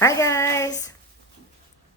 Hi guys,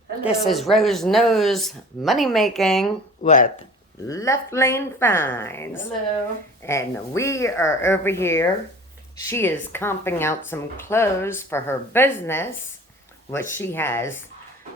Hello. this is Rose Knows Money Making with Left Lane Finds. Hello. And we are over here. She is comping out some clothes for her business, which she has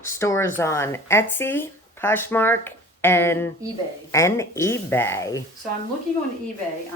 stores on Etsy, Poshmark, and eBay. eBay. So I'm looking on eBay.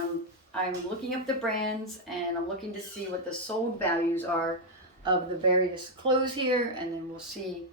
I'm looking up the brands and I'm looking to see what the sold values are of the various clothes here, and then we'll see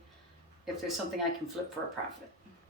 if there's something I can flip for a profit.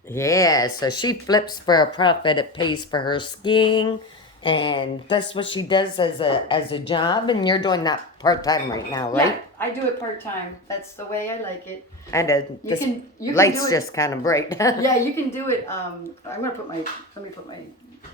Yeah, so she flips for a profit. It pays for her skiing, and that's what she does as a job. And you're doing that part time right now, right? Yeah, I do it part time. That's the way I like it. And You can lights do it. just kind of bright. Yeah, you can do it. Let me put my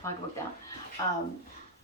pocketbook down.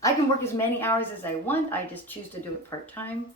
I can work as many hours as I want. I just choose to do it part time,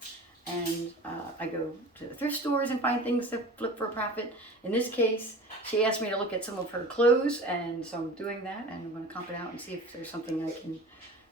and I go to the thrift stores and find things to flip for a profit. In this case, she asked me to look at some of her clothes, and so I'm doing that, and I'm going to comp it out and see if there's something I can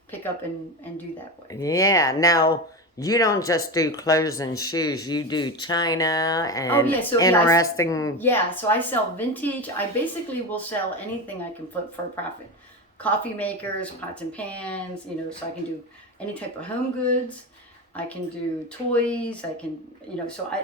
pick up and do that way. Yeah. Now you don't just do clothes and shoes. You do china and interesting. Yeah, so I sell vintage. I basically will sell anything I can flip for a profit. Coffee makers, pots and pans, so I can do any type of home goods. I can do toys. I can,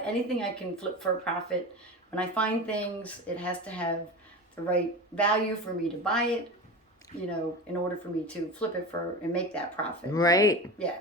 anything I can flip for a profit. When I find things, it has to have the right value for me to buy it, in order for me to flip it and make that profit. Right. Yeah.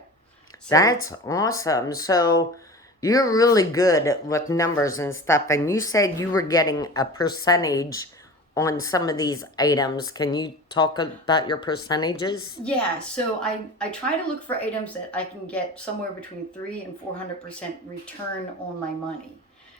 So, That's awesome. So you're really good with numbers and stuff. And you said you were getting a percentage on some of these items. Can you talk about your percentages? Yeah, so I try to look for items that I can get somewhere between 3 and 400% return on my money.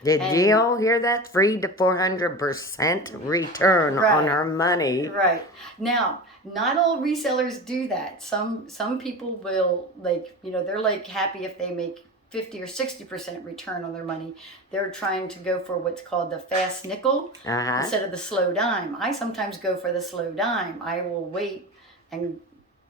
Did you all hear that? 3 to 400% return on her money. Right. Now, not all resellers do that. Some people will, they're like happy if they make 50 or 60% return on their money. They're trying to go for what's called the fast nickel instead of the slow dime. I sometimes go for the slow dime. I will wait and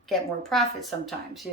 get more profit sometimes,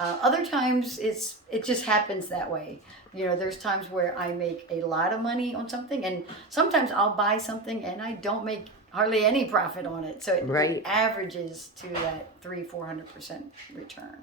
Other times it just happens that way. There's times where I make a lot of money on something, and sometimes I'll buy something and I don't make hardly any profit on it. So it averages to that 300-400% return.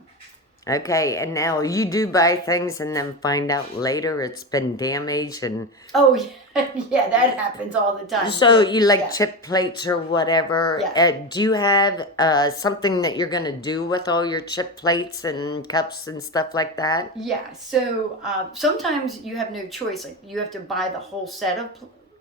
Okay, and now you do buy things and then find out later it's been damaged and... Oh, yeah, that happens all the time. So you like chip plates or whatever. Yeah. Do you have something that you're going to do with all your chip plates and cups and stuff like that? Yeah, so sometimes you have no choice. Like, you have to buy the whole set of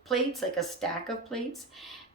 plates, like a stack of plates.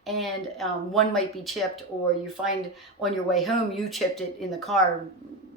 And one might be chipped, or you find on your way home you chipped it in the car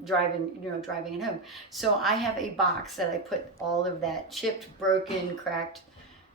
driving it home. So I have a box that I put all of that chipped, broken, cracked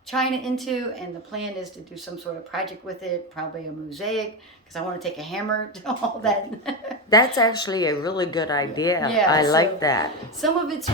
china into, and the plan is to do some sort of project with it, probably a mosaic, because I want to take a hammer to all that. That's actually a really good idea. Yeah, I like that. Some of it's,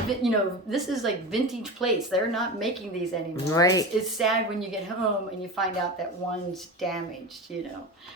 this is like vintage plates. They're not making these anymore. Right. It's sad when you get home and you find out that one's damaged,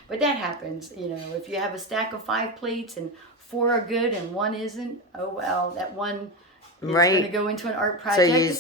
But that happens, If you have a stack of 5 plates and 4 are good and 1 isn't, oh well, that one is going to go into an art project. So you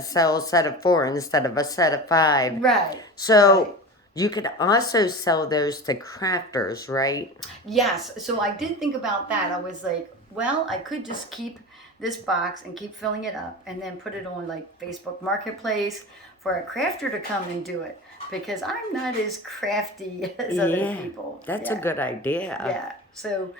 sell a set of 4 instead of a set of 5. Right. So you could also sell those to crafters, right? Yes. So I did think about that. I was like, well, I could just keep this box and keep filling it up and then put it on like Facebook Marketplace for a crafter to come and do it, because I'm not as crafty as other people. That's a good idea. Yeah. So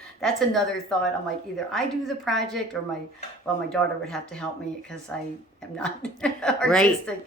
that's another thought. I'm like, either I do the project or my daughter would have to help me because I am not artistic. Right.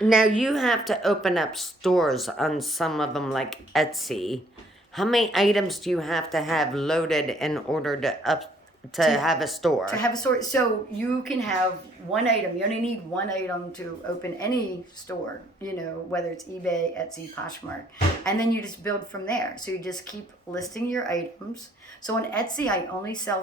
Now you have to open up stores on some of them, like Etsy. How many items do you have to have loaded in order to have a store? To have a store. So you can have one item. You only need one item to open any store, whether it's eBay, Etsy, Poshmark. And then you just build from there. So you just keep listing your items. So on Etsy, I only sell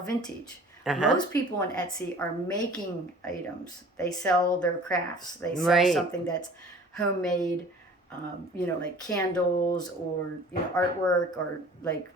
vintage. Most people on Etsy are making items. They sell their crafts. They sell something that's homemade, like candles or, artwork, or like,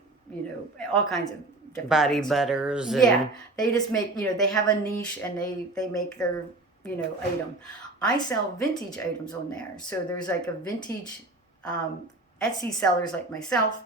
all kinds of different body butters. Yeah, they just make, they have a niche and they make their, item. I sell vintage items on there. So there's like a vintage Etsy sellers like myself.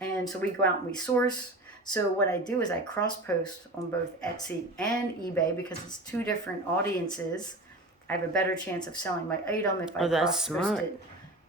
And so we go out and we source. So what I do is I cross post on both Etsy and eBay because it's two different audiences. I have a better chance of selling my item if I cross post it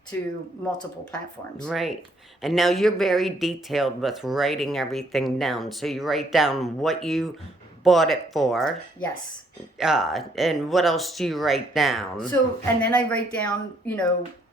to multiple platforms. Right. And now you're very detailed with writing everything down. So you write down what you bought it for. Yes. And what else do you write down? So, and then I write down,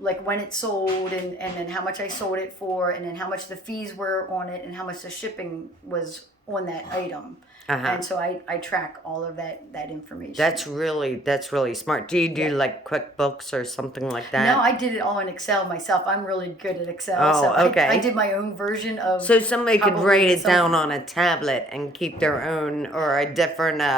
like when it sold and then how much I sold it for and then how much the fees were on it and how much the shipping was on that item. And so I track all of that information. That's really smart. Do you do like QuickBooks or something like that? No, I did it all in Excel myself. I'm really good at Excel. Oh, so okay. I did my own version of. So somebody could write it down on a tablet and keep their own or a different,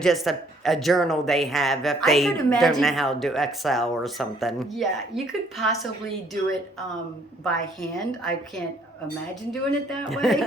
just a journal they have if they don't know how to do Excel or something. Yeah, you could possibly do it by hand. I can't imagine doing it that way.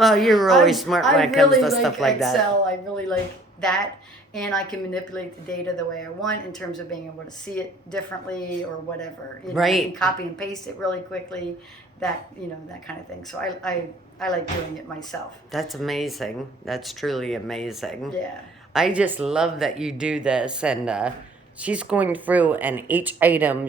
Well, you're really smart when it comes to stuff like Excel. that. I really like that. And I can manipulate the data the way I want in terms of being able to see it differently or whatever. Right. I can copy and paste it really quickly, that kind of thing. So I like doing it myself. That's amazing. That's truly amazing. Yeah. I just love that you do this. And she's going through and each item,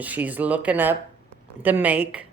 she's looking up the make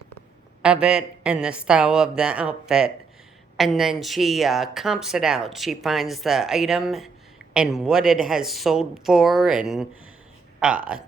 of it and the style of the outfit. And then she comps it out. She finds the item and what it has sold for, and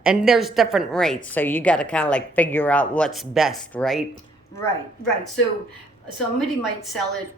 there's different rates, so you got to kind of like figure out what's best, right? Right. So somebody might sell it,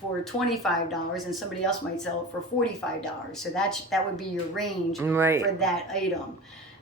for $25, and somebody else might sell it for $45. So that would be your range for that item.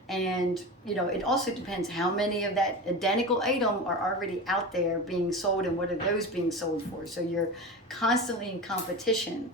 And it also depends how many of that identical item are already out there being sold and what are those being sold for. So you're constantly in competition.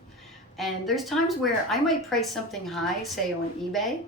And there's times where I might price something high, say on eBay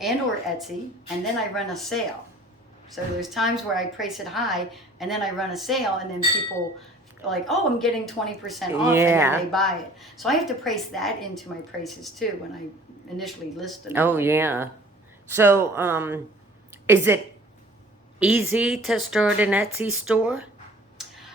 and or Etsy, and then I run a sale. So there's times where I price it high and then I run a sale, and then people are like, oh, I'm getting 20% off, and then they buy it. So I have to price that into my prices too when I initially list them. Oh, yeah. So, is it easy to start an Etsy store?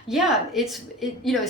Yeah, it's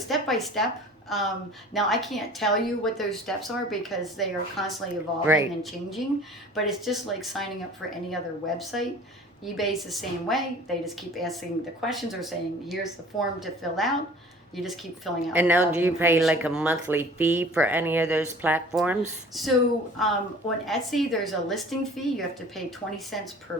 step by step. Now I can't tell you what those steps are because they are constantly evolving and changing, but it's just like signing up for any other website. eBay's the same way. They just keep asking the questions or saying, here's the form to fill out. You just keep filling out. And now do you pay like a monthly fee for any of those platforms? So on Etsy, there's a listing fee. You have to pay 20 cents per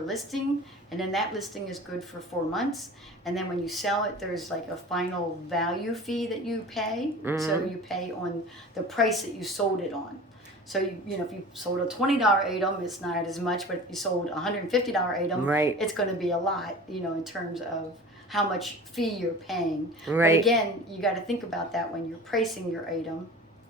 listing, and then that listing is good for 4 months. And then when you sell it, there's like a final value fee that you pay. So you pay on the price that you sold it on. So if you sold a $20 item, it's not as much. But if you sold a $150 item, it's going to be a lot. In terms of how much fee you're paying. But again, you got to think about that when you're pricing your item,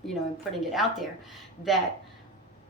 and putting it out there, that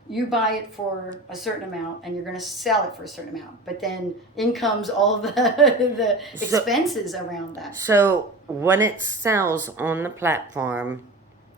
you buy it for a certain amount and you're going to sell it for a certain amount. But then in comes all the expenses around that. So when it sells on the platform,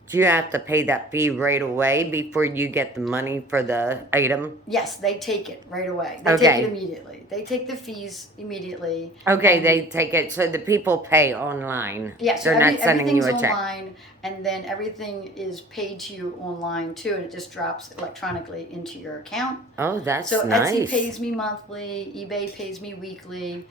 do you have to pay that fee right away before you get the money for the item? Yes, they take it right away. They take it immediately. They take the fees immediately. Okay, they take it. So the people pay online. Yeah, so they're not sending you a check. Everything's online, and then everything is paid to you online too, and it just drops electronically into your account. Oh, that's so nice. Etsy pays me monthly. eBay pays me weekly.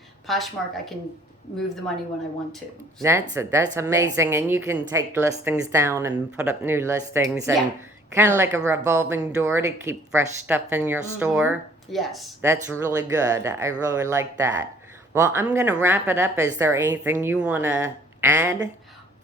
Poshmark, I can move the money when I want to. So, that's amazing, and you can take listings down and put up new listings, and kind of like a revolving door to keep fresh stuff in your store. Yes, that's really good. I really like that. Well, I'm gonna wrap it up. Is there anything you want to add?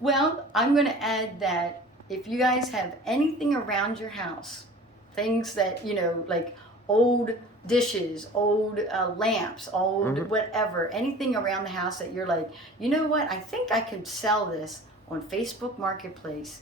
Well, I'm gonna add that if you guys have anything around your house, things that like old dishes, old lamps, old whatever, anything around the house that you're like, you know what, I think I could sell this on Facebook Marketplace.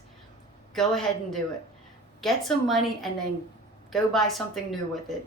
Go ahead and do it. Get some money and then go buy something new with it.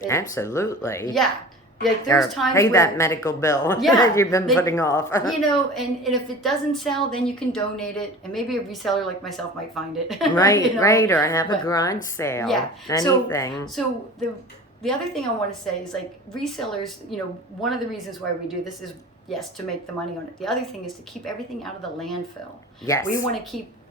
Absolutely. Yeah. Like there's Or times pay where that medical bill Yeah, that you've been they- putting off. and if it doesn't sell, then you can donate it, and maybe a reseller like myself might find it. Right, you know? right, or have a But- garage sale. Yeah. Anything. So the other thing I want to say is like resellers, one of the reasons why we do this is yes, to make the money on it. The other thing is to keep everything out of the landfill. Yes. We want to keep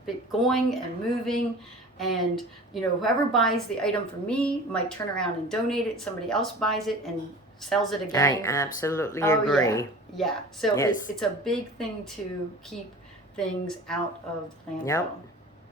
it going and moving, and whoever buys the item from me might turn around and donate it. Somebody else buys it and sells it I again. absolutely Oh, agree. Yeah. So Yes. it's a big thing to keep things out of landfill. Yep.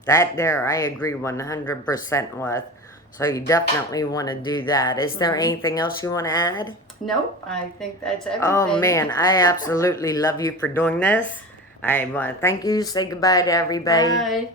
That there, I agree 100% with. So you definitely want to do that. Is there anything else you want to add? Nope, I think that's everything. Oh man, I absolutely love you for doing this. I want to thank you. Say goodbye to everybody. Bye.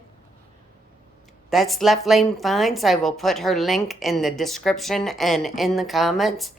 That's Left Lane Finds. I will put her link in the description and in the comments.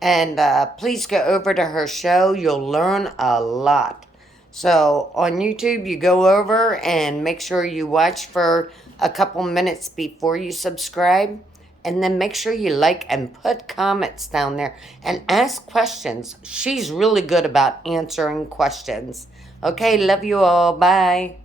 And please go over to her show. You'll learn a lot. So on YouTube, you go over and make sure you watch for a couple minutes before you subscribe. And then make sure you like and put comments down there and ask questions. She's really good about answering questions. Okay, love you all. Bye.